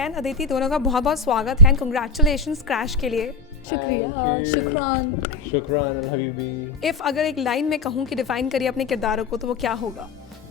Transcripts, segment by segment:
जैन अदिति दोनों का बहुत बहुत स्वागत है। कंग्रेचुलेशंस क्रैश के लिए। शुक्रिया, शुक्रान हबीबी। इफ अगर एक लाइन में कहूँ कि डिफाइन करिए अपने किरदारों को तो वो क्या होगा?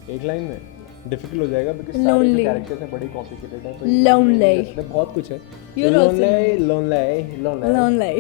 एक लाइन में डिफिकल्ट हो जाएगा बिकॉज़ सारे Lonely. कैरेक्टर्स हैं बड़ी कॉम्प्लिकेटेड है, तो Lonely. बहुत कुछ है। You're also lonely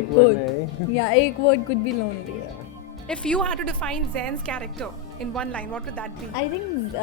एक वर्ड में Yeah, एक word could be lonely. If you had to define Zain's character in one line, what would that be? I think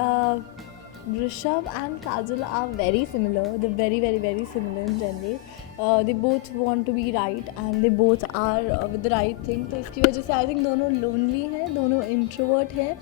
Rishabh and Kajal are very similar. They're very, very, very similar in general. They both want to be right and they both are with the right thing. तो इसकी वजह से I think दोनों lonely हैं, दोनों introvert हैं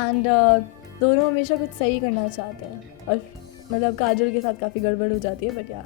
and दोनों हमेशा कुछ सही करना चाहते हैं और मतलब काजल के साथ काफ़ी गड़बड़ हो जाती है, but yeah.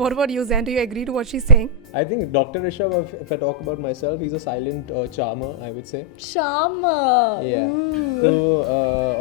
What about you, Zain? Do you agree to what she's saying? I think Dr. Rishabh, if I talk about myself, he's a silent charmer, I would say. Charmer. Yeah. तो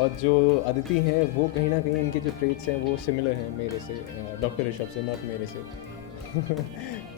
और जो अदिति हैं वो कहीं ना कहीं इनके जो ट्रेट्स हैं वो सिमिलर हैं मेरे से, डॉक्टर ऋषभ से, नॉट मेरे से।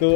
तो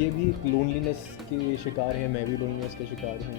ये भी लोनलीनेस के शिकार हैं, मैं भी लोनलीनेस के शिकार हूँ।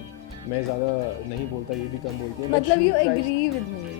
मैं ज़्यादा नहीं बोलता, ये भी कम बोलती है। मतलब you agree with me.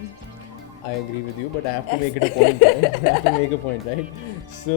I agree with you, but I have to make it a point. Right? I have to make a point, right? So,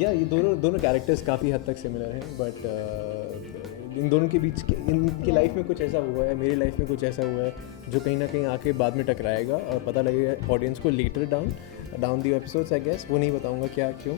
yeah, ये दोनों कैरेक्टर्स काफ़ी हद तक सिमिलर हैं, बट इन दोनों के बीच इनकी लाइफ में कुछ ऐसा हुआ है, मेरी लाइफ में कुछ ऐसा हुआ है जो कहीं ना कहीं आके बाद में टकराएगा और पता लगेगा ऑडियंस को later down the episodes, I guess. वो नहीं बताऊंगा क्या क्यों,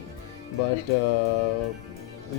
बट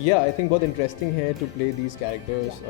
या आई थिंक बहुत इंटरेस्टिंग है टू प्ले दीज कैरेक्टर्स।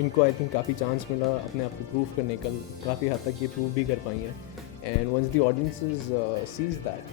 इनको आई थिंक काफ़ी चांस मिला अपने आप को प्रूव करने का, काफ़ी हद तक ये प्रूव भी कर पाई हैं। And once the audiences sees that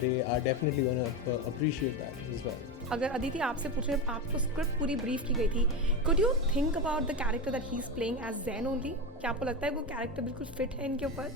they are definitely gonna appreciate that as well. अगर अदिति आपसे पूछे, आपको स्क्रिप्ट पूरी ब्रीफ की गई थी, could you think about the character that he is playing as Jain only? क्या आपको लगता है वो कैरेक्टर बिल्कुल फिट है इनके ऊपर?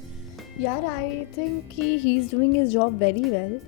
यार आई थिंक कि he is doing his job very well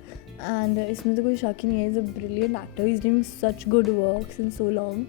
and इसमें तो कोई शक ही नहीं है। Is a brilliant actor, he is doing such good work since so long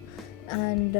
and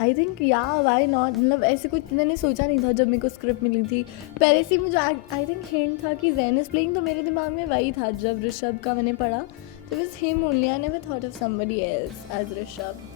I think या वाई नॉट। मतलब ऐसे कुछ मैंने सोचा नहीं था जब मेरे को स्क्रिप्ट मिली थी। पहले से मुझे आई थिंक हिंट था कि जैन इज़ प्लेइंग, तो मेरे दिमाग में वही था जब ऋषभ का मैंने पढ़ा, तो it was him only. I never thought of somebody else as Rishabh.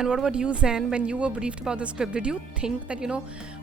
And what about you, Zain? When you were briefed about the script, did you think that, you know,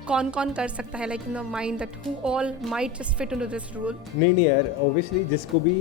कौन कर सकता है, like in the mind that who all might just fit into this role? नहीं यार, obviously जिसको भी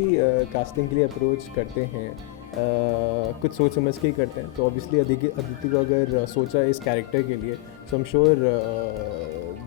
casting के लिए अप्रोच करते हैं कुछ सोच समझ के ही करते हैं। तो ऑब्वियसली अदिति को अगर सोचा इस कैरेक्टर के लिए, सो आई एम श्योर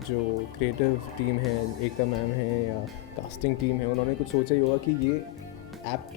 जो क्रिएटिव टीम है, एकता मैम है या कास्टिंग टीम है, उन्होंने कुछ सोचा ही होगा कि ये एप्ट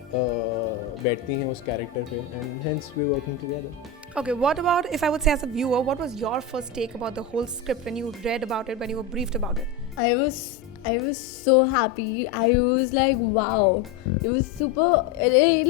बैठती हैं उस कैरेक्टर पे, and hence we working together. Okay, what about, if I would say as a viewer, what was your first take about the whole script when you read about it, when you were briefed about it? I was so happy. I was like, wow. It was super,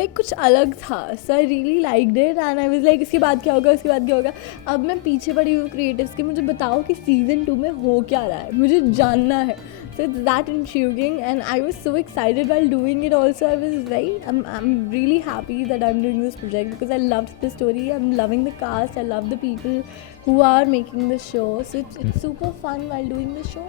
like कुछ अलग था. So I really liked it and I was like, इसके बाद क्या होगा, इसके बाद क्या होगा. अब मैं पीछे पड़ी हूँ क्रिएटिव्स के, मुझे बताओ कि सीजन 2 में हो क्या रहा है, मुझे जानना है. So it's that intriguing and I was so excited while doing it also. I'm really happy that I'm doing this project because I loved the story. I'm loving the cast. I love the people who are making the show. So it's super fun while doing the show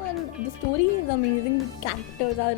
and the story is amazing. The characters are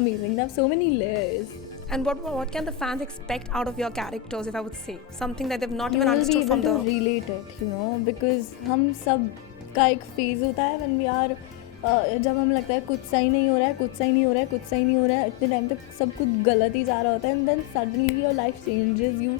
amazing. They have so many layers. And what can the fans expect out of your characters, if I would say? Something that they've not even You will be understood from able the... to relate it, you know, because हम सब का एक phase होता है when we are जब हमें लगता है कुछ सही नहीं हो रहा है, कुछ सही नहीं हो रहा है, कुछ सही नहीं हो रहा है, इतने टाइम तक सब कुछ गलत ही जा रहा होता है, and then suddenly your life changes, you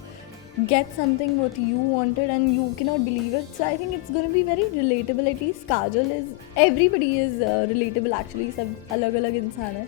get something what you wanted and you cannot believe it. So I think it's going to be very relatable. At least Kajal is, everybody is relatable actually, सब अलग अलग इंसान है,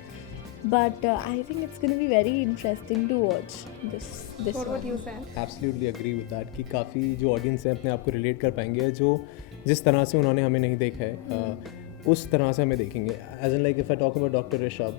but I think it's going to be very interesting to watch this What would you say? Absolutely agree with that कि काफ़ी जो audience है अपने आप को रिलेट कर पाएंगे, जो जिस तरह से उन्होंने हमें नहीं देखा है उस तरह से हमें देखेंगे। As an like if I talk about doctor Rishabh,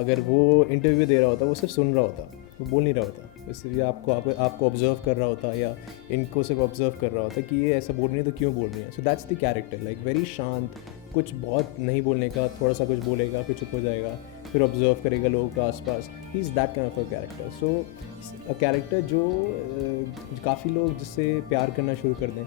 अगर वो इंटरव्यू दे रहा होता, वो सिर्फ सुन रहा होता, वो बोल नहीं रहा होता, इसलिए आपको ऑब्जर्व कर रहा होता या इनको सिर्फ ऑब्जर्व कर रहा होता कि ये ऐसा बोल रही है तो क्यों बोल रही है। So that's the character, like very शांत, कुछ बहुत नहीं बोलने का, थोड़ा सा कुछ बोलेगा फिर चुप हो जाएगा, फिर ऑब्जर्व करेगा लोगों का आसपास। He is that kind of a character. So a character जो काफ़ी लोग जिससे प्यार करना शुरू कर दें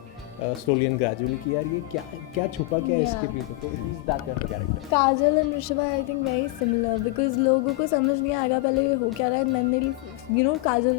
स्लोली एंड ग्रेजुअली कि यार ये क्या छुपा क्या है इसके पीछे, तो he is that kind of character. Kajal and Rishabh I think very similar because लोगों को समझ नहीं आएगा पहले ये हो क्या रहा है, and then you know Kajal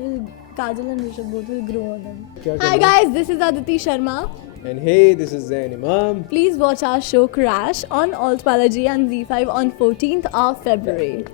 and Rishabh both will grow on them. Hi guys, this is Aditi Sharma. And hey, this is Zain Imam. Please watch our show Crash on Alt Balaji and Z5 on 14th of February.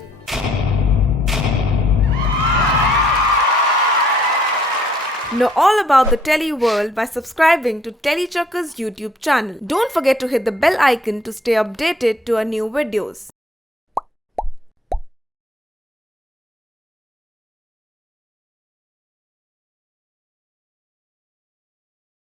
Know all about the Telly world by subscribing to Tellychuckers YouTube channel. Don't forget to hit the bell icon to stay updated to our new videos.